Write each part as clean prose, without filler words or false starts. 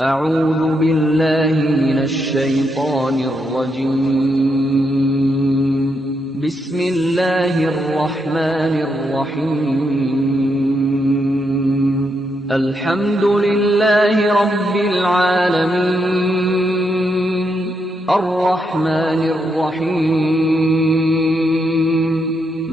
أعوذ بالله من الشيطان الرجيم. بسم الله الرحمن الرحيم. الحمد لله رب العالمين. الرحمن الرحيم.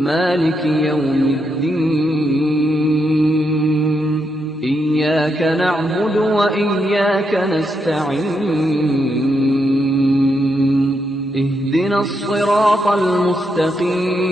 مالك يوم الدين. إياك نعبد وإياك نستعين. اهدنا الصراط المستقيم.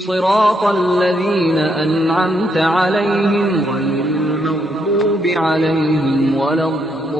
صراط الذين أنعمت عليهم غير المغضوب عليهم ولا الضالين.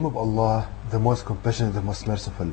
Of Allah, the most compassionate, the most merciful,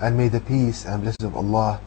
and may the peace and blessings of Allah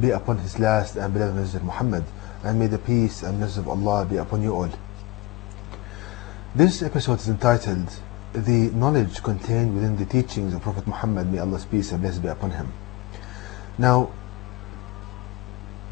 be upon His last and beloved Messenger Muhammad, and may the peace and blessings of Allah be upon you all. This episode is entitled The Knowledge Contained Within the Teachings of Prophet Muhammad, may Allah's peace and blessings be upon him. Now,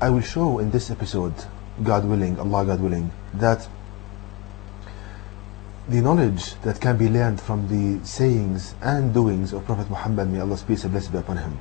I will show in this episode, God willing, Allah God willing, that the knowledge that can be learned from the sayings and doings of Prophet Muhammad, may Allah's peace and blessings be upon him.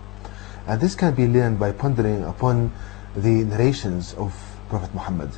And this can be learned by pondering upon the narrations of Prophet Muhammad.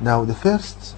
Now, the first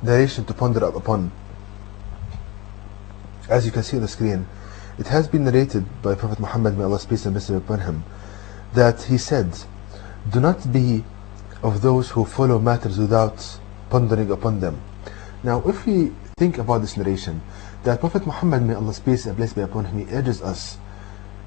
narration to ponder upon, as you can see on the screen, it has been narrated by Prophet Muhammad, may Allah's peace and blessings be upon him, that he said, "Do not be of those who follow matters without pondering upon them." Now, if we think about this narration, that Prophet Muhammad, may Allah's peace and blessings be upon him, he urges us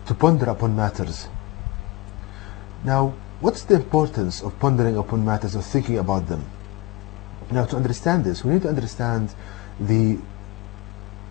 to ponder upon matters. Now, what's the importance of pondering upon matters, or thinking about them? Now, to understand this, we need to understand the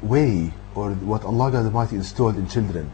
way, or what Allah God Almighty installed in children.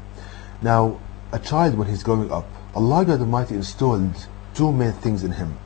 Now, a child, when he's growing up, Allah God Almighty installed two main things in him.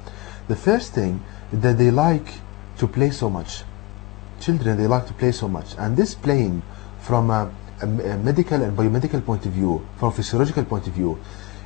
The first thing is that they like to play so much. Children, they like to play so much, and this playing, from a medical and biomedical point of view, from a physiological point of view,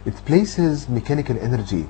it places mechanical energy,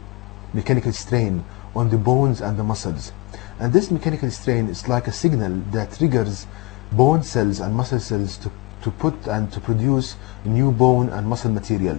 mechanical strain on the bones and the muscles. And this mechanical strain is like a signal that triggers bone cells and muscle cells to put and to produce new bone and muscle material.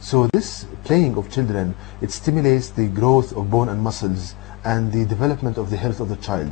So this playing of children, it stimulates the growth of bone and muscles and the development of the health of the child.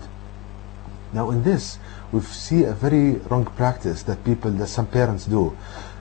Now, in this, we see a very wrong practice that some parents do,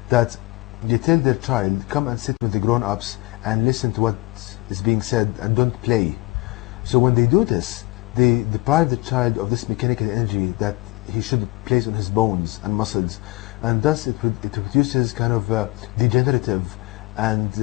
that they tell their child, come and sit with the grown-ups and listen to what is being said and don't play. So when they do this, they deprive the child of this mechanical energy that he should place on his bones and muscles, and thus it produces kind of degenerative, and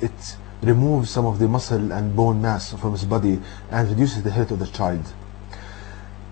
it removes some of the muscle and bone mass from his body and reduces the health of the child.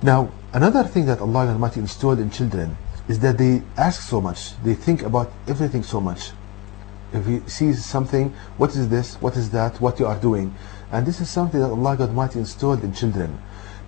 Now, another thing that Allah Almighty installed in children is that they ask so much, they think about everything so much. If he sees something, what is this, what is that, what you are doing? And this is something that Allah Almighty installed in children.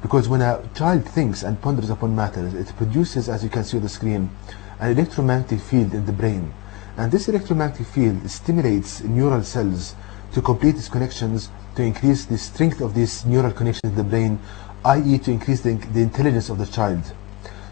Because when a child thinks and ponders upon matters, it produces, as you can see on the screen, an electromagnetic field in the brain. And this electromagnetic field stimulates neural cells to complete these connections, to increase the strength of these neural connections in the brain, i.e. to increase the intelligence of the child.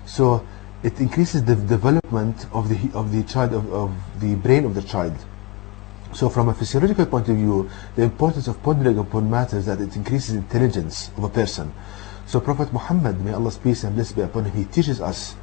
So it increases the development of the brain of the child. So from a physiological point of view, the importance of pondering upon matters, that it increases intelligence of a person. So Prophet Muhammad, may Allah's peace and blessings be upon him, he teaches us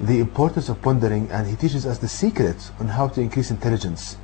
the importance of pondering, and he teaches us the secret on how to increase intelligence,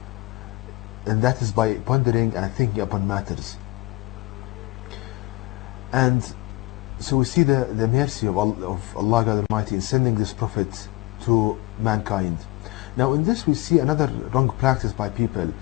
and that is by pondering and thinking upon matters. And so we see the mercy of Allah God Almighty in sending this Prophet to mankind. Now, in this we see another wrong practice by people,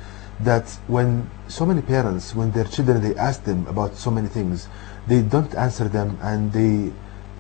that when so many parents, when their children, they ask them about so many things, they don't answer them, and they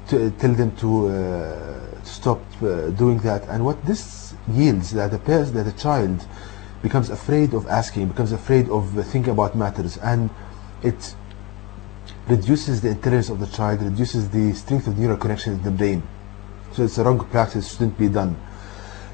tell them to stop doing that. And what this yields, that the child becomes afraid of asking, becomes afraid of thinking about matters, and it reduces the intelligence of the child, reduces the strength of neural connections in the brain. So it's a wrong practice, shouldn't be done.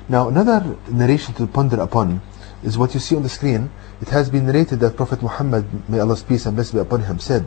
Now, another narration to ponder upon is what you see on the screen. It has been narrated that Prophet Muhammad, may Allah's peace and blessings be upon him, said,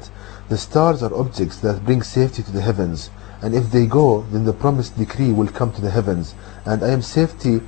"The stars are objects that bring safety to the heavens, and if they go, then the promised decree will come to the heavens, and I am safety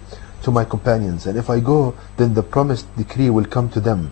to my companions, and if I go, then the promised decree will come to them,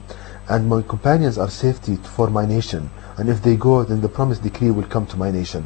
and my companions are safety for my nation, and if they go, then the promised decree will come to my nation."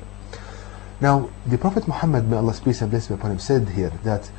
Now, the Prophet Muhammad, may Allah's peace and blessings be upon him, said here that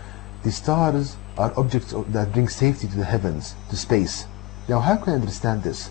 the stars are objects that bring safety to the heavens, to space. Now, how can I understand this?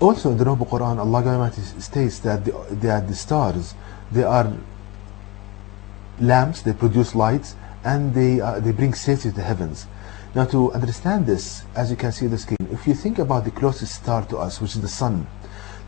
Also, in the Noble Qur'an, Allah Almighty states that the stars, they are lamps, they produce lights, and they bring safety to the heavens. Now, to understand this, as you can see on the screen, if you think about the closest star to us, which is the sun.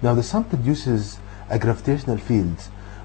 Now, the sun produces a gravitational field,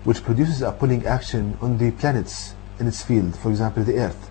which produces a pulling action on the planets in its field, for example, the Earth.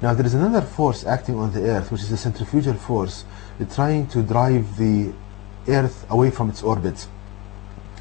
Now, there is another force acting on the Earth, which is the centrifugal force, trying to drive the Earth away from its orbit.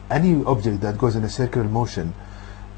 Any object that goes in a circular motion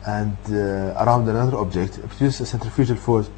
and around another object produces a centrifugal force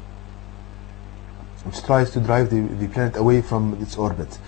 which tries to drive the planet away from its orbit.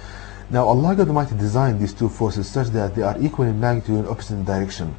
Now, Allah God Almighty designed these two forces such that they are equal in magnitude and opposite in direction.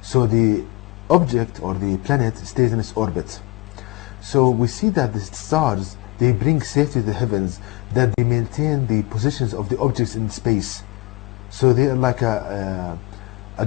So the object or the planet stays in its orbit. So we see that the stars, they bring safety to the heavens, that they maintain the positions of the objects in space. So they are like a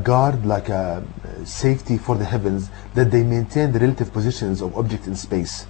guard, like a safety for the heavens, that they maintain the relative positions of objects in space.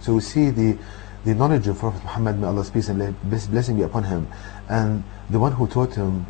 So we see the knowledge of Prophet Muhammad, may Allah's peace and blessing be upon him, and the one who taught him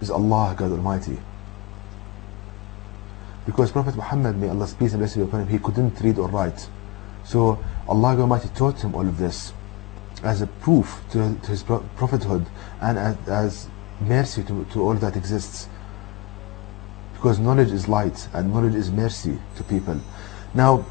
is Allah God Almighty. Because Prophet Muhammad, may Allah's peace and blessing be upon him, he couldn't read or write. So Allah God Almighty taught him all of this as a proof to his prophethood, and as mercy to all that exists. Because knowledge is light and knowledge is mercy to people. Now,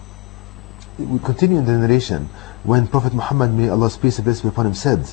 we continue in the narration when Prophet Muhammad, may Allah's peace and blessing be upon him, said,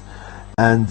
"And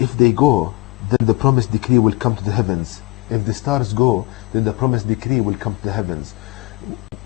if they go, then the promised decree will come to the heavens. If the stars go, then the promised decree will come to the heavens."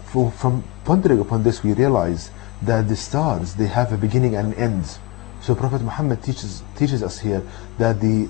From pondering upon this, we realize that the stars, they have a beginning and an end. So Prophet Muhammad teaches us here that the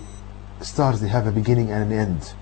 stars, they have a beginning and an end,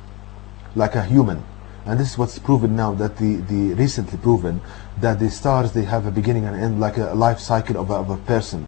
like a human. And this is what's proven now, that the recently proven that the stars, they have a beginning and an end, like a life cycle of a person.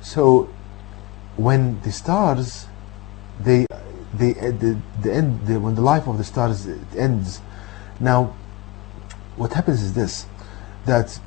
So when the stars, when the life of the stars ends, now what happens is this, that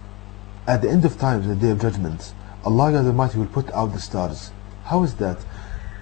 at the end of times, the day of judgment, Allah God Almighty will put out the stars. How is that?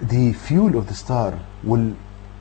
The fuel of the star will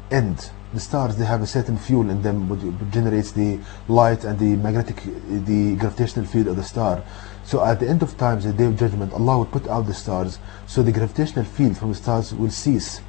end. The stars, they have a certain fuel in them which generates the light and the gravitational field of the star. So at the end of times, the day of judgment, Allah will put out the stars, so the gravitational field from the stars will cease.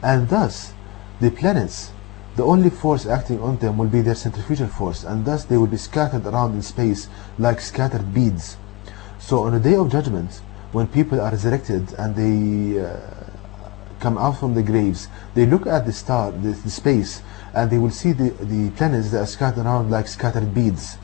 And thus, the planets, the only force acting on them will be their centrifugal force, and thus they will be scattered around in space like scattered beads. So on the day of judgment, when people are resurrected and they come out from the graves, they look at the star, the space, and they will see the planets that are scattered around like scattered beads.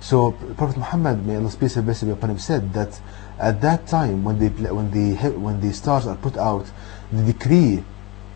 So Prophet Muhammad, may Allah's peace and blessing be upon him, said that at that time, when the stars are put out, the decree,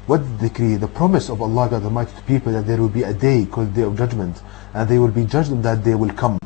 what decree? The promise of Allah God Almighty to people, that there will be a day called Day of Judgment, and they will be judged on that day will come.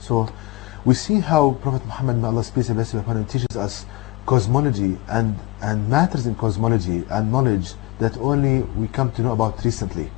So we see how Prophet Muhammad, may Allah's peace and blessing be upon him, teaches us cosmology and matters in cosmology and knowledge that only we come to know about recently.